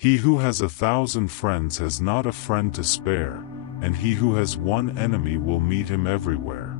He who has 1,000 friends has not a friend to spare, and he who has one enemy will meet him everywhere.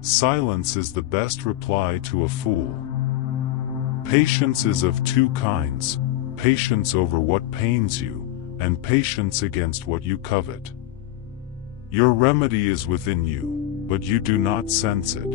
Silence is the best reply to a fool. Patience is of two kinds, patience over what pains you, and patience against what you covet. Your remedy is within you, but you do not sense it.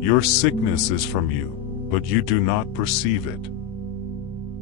Your sickness is from you, but you do not perceive it.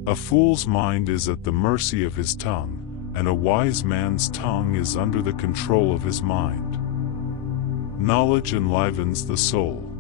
A fool's mind is at the mercy of his tongue, and a wise man's tongue is under the control of his mind. Knowledge enlivens the soul.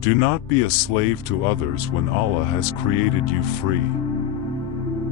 Do not be a slave to others when Allah has created you free.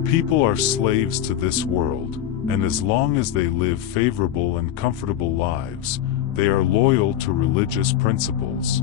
People are slaves to this world, and as long as they live favorable and comfortable lives, they are loyal to religious principles.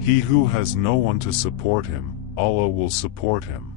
He who has no one to support him, Allah will support him.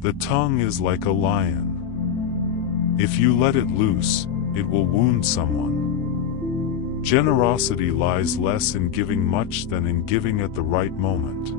The tongue is like a lion. If you let it loose, it will wound someone. Generosity lies less in giving much than in giving at the right moment.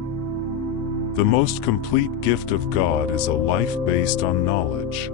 The most complete gift of God is a life based on knowledge.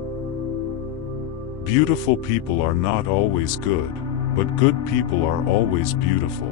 Beautiful people are not always good, but good people are always beautiful.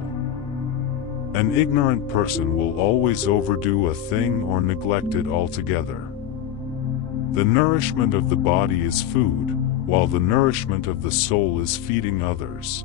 An ignorant person will always overdo a thing or neglect it altogether. The nourishment of the body is food, while the nourishment of the soul is feeding others.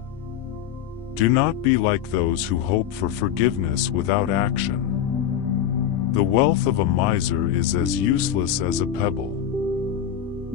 Do not be like those who hope for forgiveness without action. The wealth of a miser is as useless as a pebble.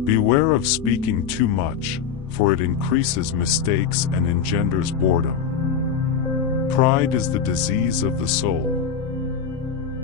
Beware of speaking too much, for it increases mistakes and engenders boredom. Pride is the disease of the soul.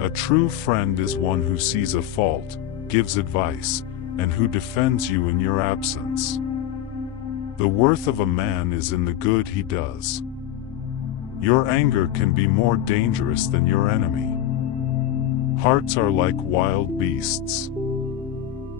A true friend is one who sees a fault, gives advice, and who defends you in your absence. The worth of a man is in the good he does. Your anger can be more dangerous than your enemy. Hearts are like wild beasts.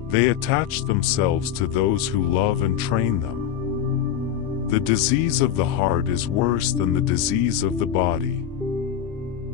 They attach themselves to those who love and train them. The disease of the heart is worse than the disease of the body.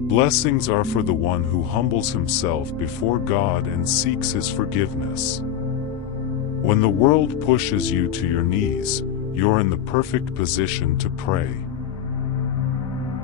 Blessings are for the one who humbles himself before God and seeks His forgiveness. When the world pushes you to your knees, you're in the perfect position to pray.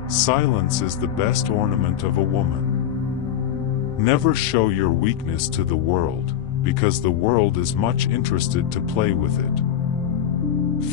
Silence is the best ornament of a woman. Never show your weakness to the world, because the world is much interested to play with it.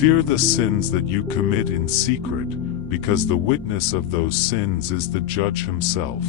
Fear the sins that you commit in secret, because the witness of those sins is the judge himself.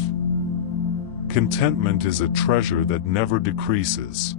Contentment is a treasure that never decreases.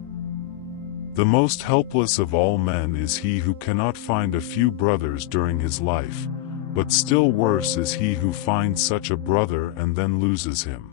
The most helpless of all men is he who cannot find a few brothers during his life, but still worse is he who finds such a brother and then loses him.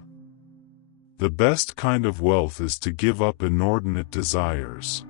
The best kind of wealth is to give up inordinate desires.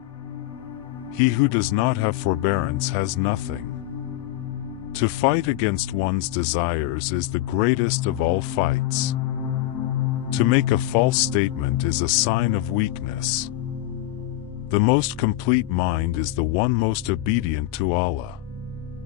He who does not have forbearance has nothing. To fight against one's desires is the greatest of all fights. To make a false statement is a sign of weakness. The most complete mind is the one most obedient to Allah.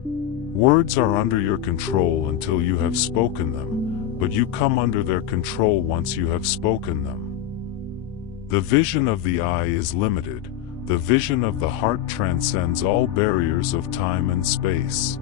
Words are under your control until you have spoken them, but you come under their control once you have spoken them. The vision of the eye is limited, the vision of the heart transcends all barriers of time and space.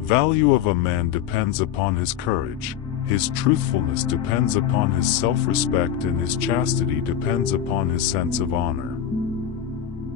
Value of a man depends upon his courage, his truthfulness depends upon his self-respect, and his chastity depends upon his sense of honor.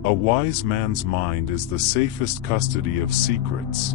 A wise man's mind is the safest custody of secrets.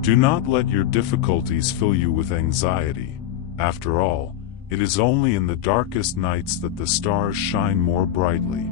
Do not let your difficulties fill you with anxiety. After all, it is only in the darkest nights that the stars shine more brightly.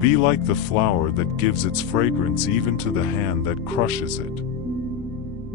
Be like the flower that gives its fragrance even to the hand that crushes it.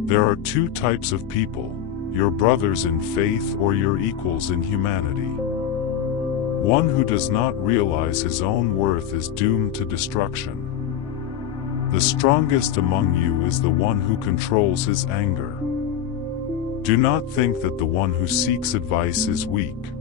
There are two types of people, your brothers in faith or your equals in humanity. One who does not realize his own worth is doomed to destruction. The strongest among you is the one who controls his anger. Do not think that the one who seeks advice is weak.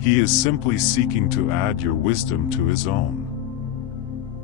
He is simply seeking to add your wisdom to his own.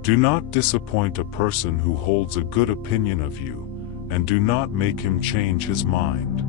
Do not disappoint a person who holds a good opinion of you, and do not make him change his mind.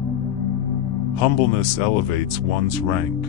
Humbleness elevates one's rank.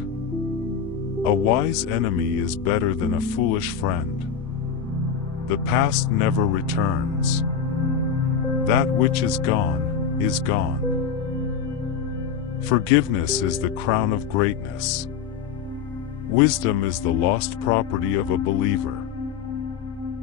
A wise enemy is better than a foolish friend. The past never returns. That which is gone, is gone. Forgiveness is the crown of greatness. Wisdom is the lost property of a believer.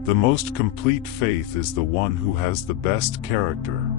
The most complete faith is the one who has the best character.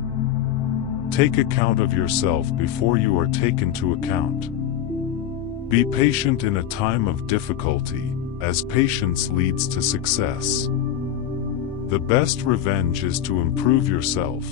Take account of yourself before you are taken to account. Be patient in a time of difficulty, as patience leads to success. The best revenge is to improve yourself.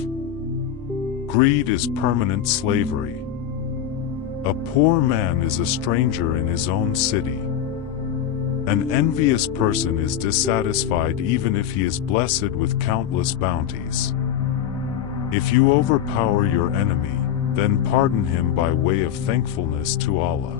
Greed is permanent slavery. A poor man is a stranger in his own city. An envious person is dissatisfied even if he is blessed with countless bounties. If you overpower your enemy, then pardon him by way of thankfulness to Allah.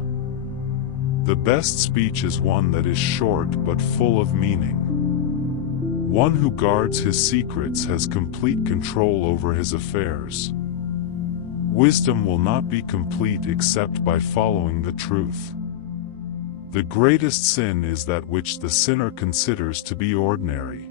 The best speech is one that is short but full of meaning. One who guards his secrets has complete control over his affairs. Wisdom will not be complete except by following the truth. The greatest sin is that which the sinner considers to be ordinary.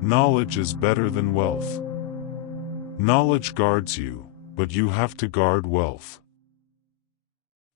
Knowledge is better than wealth. Knowledge guards you, but you have to guard wealth.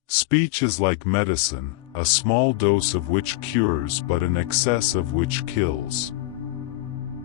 Speech is like medicine, a small dose of which cures but an excess of which kills.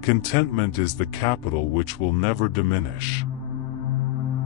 Contentment is the capital which will never diminish.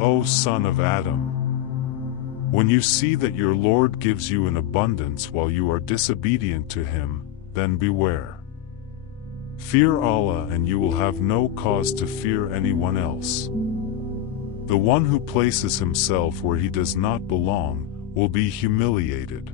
O son of Adam! When you see that your Lord gives you an abundance while you are disobedient to Him, then beware. Fear Allah and you will have no cause to fear anyone else. The one who places himself where he does not belong will be humiliated.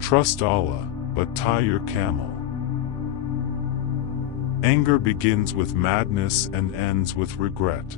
Trust Allah, but tie your camel. Anger begins with madness and ends with regret.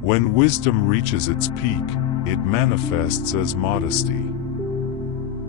When wisdom reaches its peak, it manifests as modesty.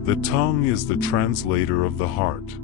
The tongue is the translator of the heart.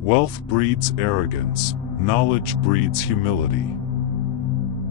Wealth breeds arrogance, knowledge breeds humility.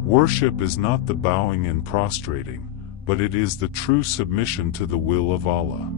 Worship is not the bowing and prostrating, but it is the true submission to the will of Allah.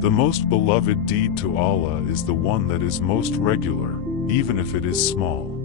The most beloved deed to Allah is the one that is most regular, even if it is small.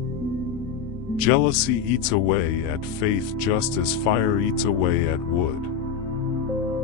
Jealousy eats away at faith just as fire eats away at wood.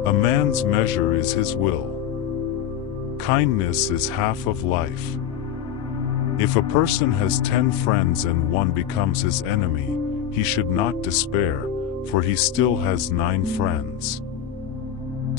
A man's measure is his will. Kindness is half of life. If a person has 10 friends and one becomes his enemy, he should not despair, for he still has 9 friends.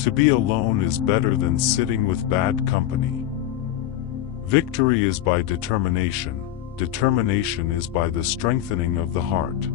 To be alone is better than sitting with bad company. Victory is by determination. Determination is by the strengthening of the heart.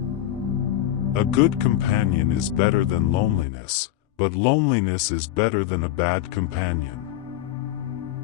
A good companion is better than loneliness, but loneliness is better than a bad companion.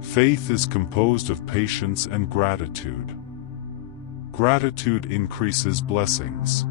Faith is composed of patience and gratitude. Gratitude increases blessings.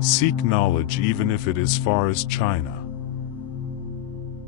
Seek knowledge even if it is far as China.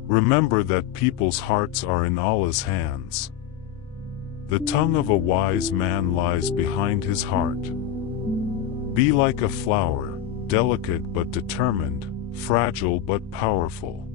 Remember that people's hearts are in Allah's hands. The tongue of a wise man lies behind his heart. Be like a flower, delicate but determined, fragile but powerful.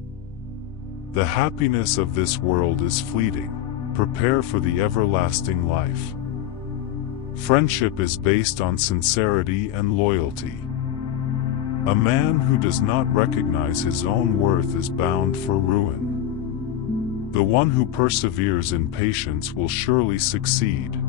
The happiness of this world is fleeting. Prepare for the everlasting life. Friendship is based on sincerity and loyalty. A man who does not recognize his own worth is bound for ruin. The one who perseveres in patience will surely succeed.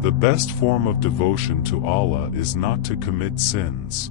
The best form of devotion to Allah is not to commit sins.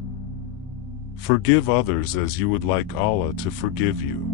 Forgive others as you would like Allah to forgive you.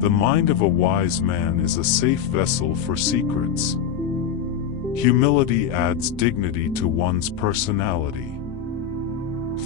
The mind of a wise man is a safe vessel for secrets. Humility adds dignity to one's personality.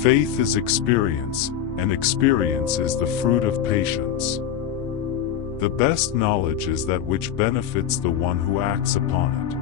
Faith is experience, and experience is the fruit of patience. The best knowledge is that which benefits the one who acts upon it.